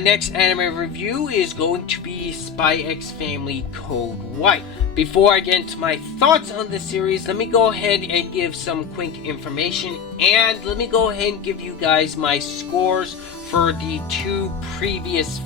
My next anime review is going to be Spy X Family Code White. Before I get into my thoughts on the series, let me go ahead and give some quick information, and let me go ahead and give you guys my scores for the 2 previous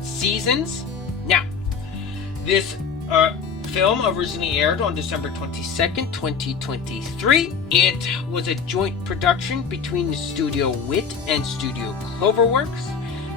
seasons. Now, this film originally aired on December 22nd, 2023. It was a joint production between Studio Wit and Studio Cloverworks,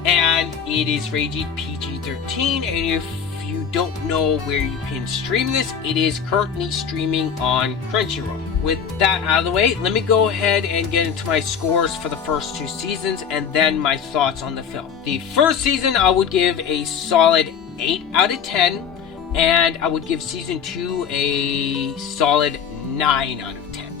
and it is rated PG-13, and if you don't know where you can stream this, it is currently streaming on Crunchyroll. With that out of the way, let me go ahead and get into my scores for the first 2 seasons and then my thoughts on the film. The first season I would give a solid 8 out of 10, and I would give season 2 a solid 9 out of 10.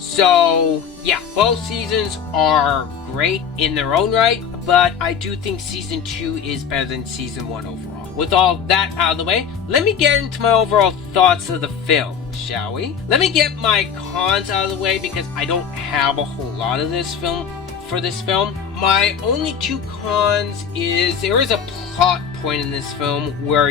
So yeah, both seasons are great in their own right, but I do think season 2 is better than season 1 overall. With all that out of the way, let me get into my overall thoughts of the film, shall we? Let me get my cons out of the way because I don't have a whole lot of this film. For this film, my only 2 cons is there is a plot point in this film where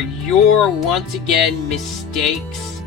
you're once again mistakes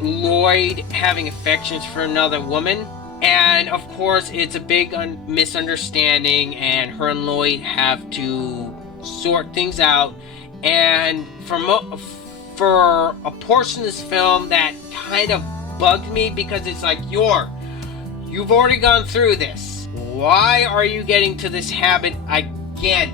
Lloyd having affections for another woman, and of course it's a big misunderstanding, and her and Lloyd have to sort things out. And for a portion of this film that kind of bugged me because it's like, you've already gone through this. Why are you getting to this habit again?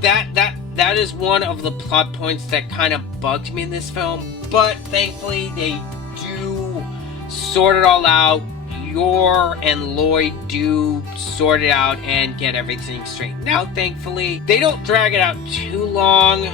That is one of the plot points that kind of bugged me in this film. But thankfully, they do sort it all out. Yor and Lloyd do sort it out and get everything straightened out, thankfully. They don't drag it out too long,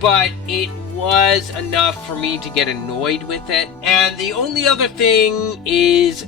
but it was enough for me to get annoyed with it. And the only other thing is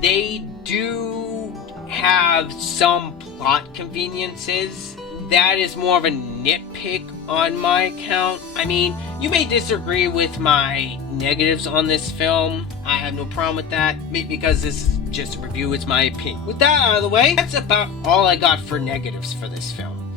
they do have some plot conveniences. That is more of a nitpick on my account. I mean, you may disagree with my negatives on this film. I have no problem with that, because this is just a review, it's my opinion. With that out of the way, that's about all I got for negatives for this film.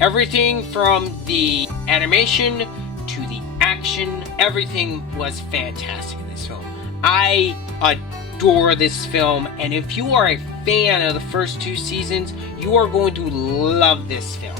Everything from the animation to the action, everything was fantastic in this film. I adore this film, and if you are a fan of the first 2 seasons, you are going to love this film.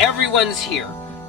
Everyone's here.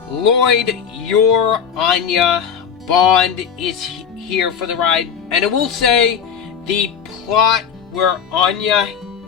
Lloyd, Yor, Anya, Bond is here for the ride. And I will say, the plot where Anya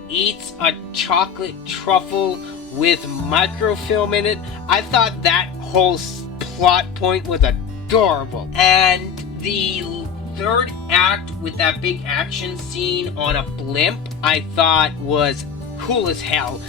eats a chocolate truffle with microfilm in it, I thought that whole plot point was adorable. And the 3rd act with that big action scene on a blimp, I thought was cool as hell.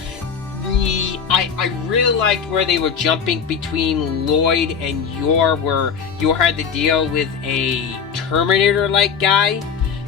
I really liked where they were jumping between Lloyd and Yor, where Yor had to deal with a Terminator-like guy.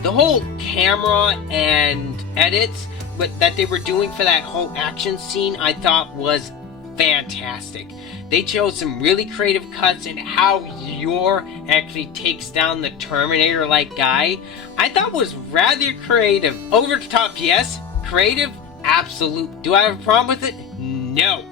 The whole camera and edits that they were doing for that whole action scene, I thought was fantastic. They chose some really creative cuts, and how Yor actually takes down the Terminator-like guy, I thought was rather creative. Over the top, yes. Creative, absolute. Do I have a problem with it? No.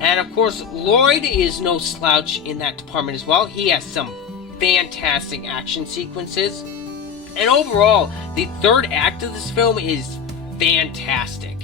And of course, Lloyd is no slouch in that department as well. He has some fantastic action sequences. And overall, the 3rd act of this film is fantastic.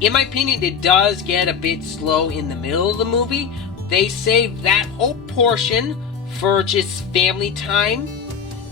In my opinion, it does get a bit slow in the middle of the movie. They save that whole portion for just family time.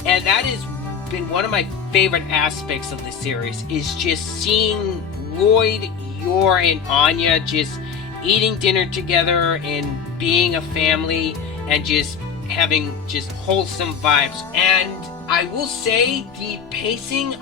And that has been one of my favorite aspects of the series, is just seeing Lloyd, Yor, and Anya just eating dinner together and being a family and just having just wholesome vibes. And I will say the pacing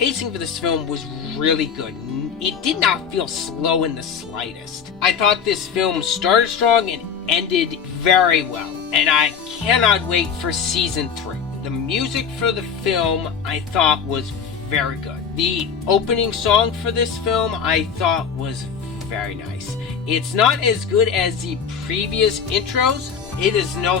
for this film was really good. It did not feel slow in the slightest. I thought this film started strong and ended very well, and I cannot wait for season 3. The music for the film I thought was very good. The opening song for this film I thought was very nice. It's not as good as the previous intros. It is no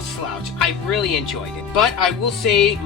slouch. I really enjoyed it. But I will say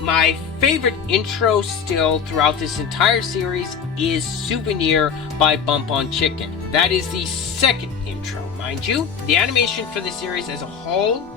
my favorite intro still throughout this entire series is Souvenir by Bump on Chicken. That is the second intro. Mind you, the animation for the series as a whole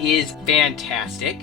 is fantastic.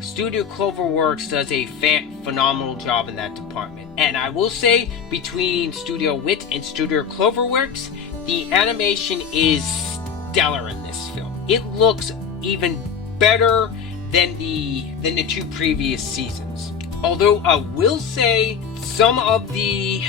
Studio Cloverworks does a phenomenal job in that department. And I will say, between Studio Wit and Studio Cloverworks, the animation is stellar in this film. It looks even better than the two previous seasons. Although I will say some of the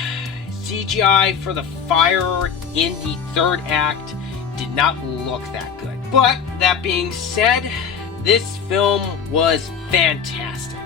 CGI for the fire in the third act did not look that good. But that being said, this film was fantastic.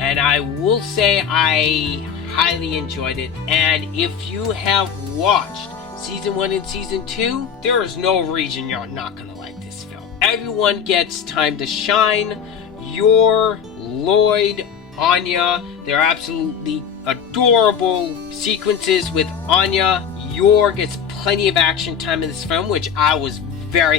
And I will say I highly enjoyed it. And if you have watched Season 1 and Season 2, there is no reason you're not going to like this film. Everyone gets time to shine. Yor, Lloyd, Anya, they're absolutely adorable sequences with Anya. Yor gets plenty of action time in this film, which I was very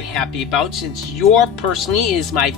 happy about, since Yor personally is my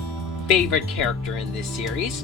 favorite character in this series.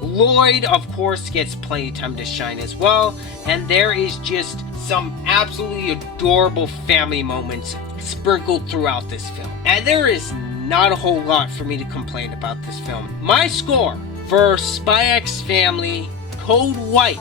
Lloyd, of course, gets plenty of time to shine as well, and there is just some absolutely adorable family moments sprinkled throughout this film. And there is not a whole lot for me to complain about this film. My score for Spy X Family Code White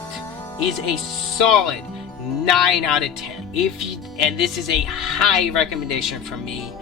is a solid 9 out of 10. And this is a high recommendation from me.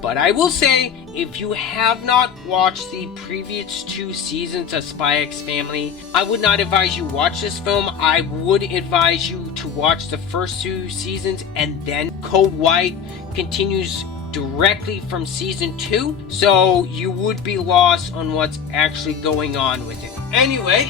But I will say, if you have not watched the previous 2 seasons of Spy X Family, I would not advise you watch this film. I would advise you to watch the first 2 seasons, and then Code White continues directly from season 2, so you would be lost on what's actually going on with it. Anyway,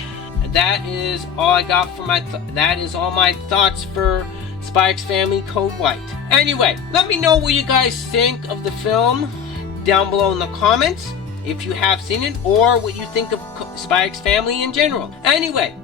that is all I got for that is all my thoughts for Spy X Family Code White. Anyway, let me know what you guys think of the film down below in the comments, if you have seen it, or what you think of Spy X Family in general. Anyway,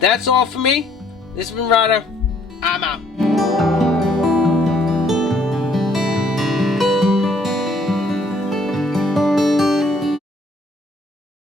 that's all for me. This has been Ryder. I'm out.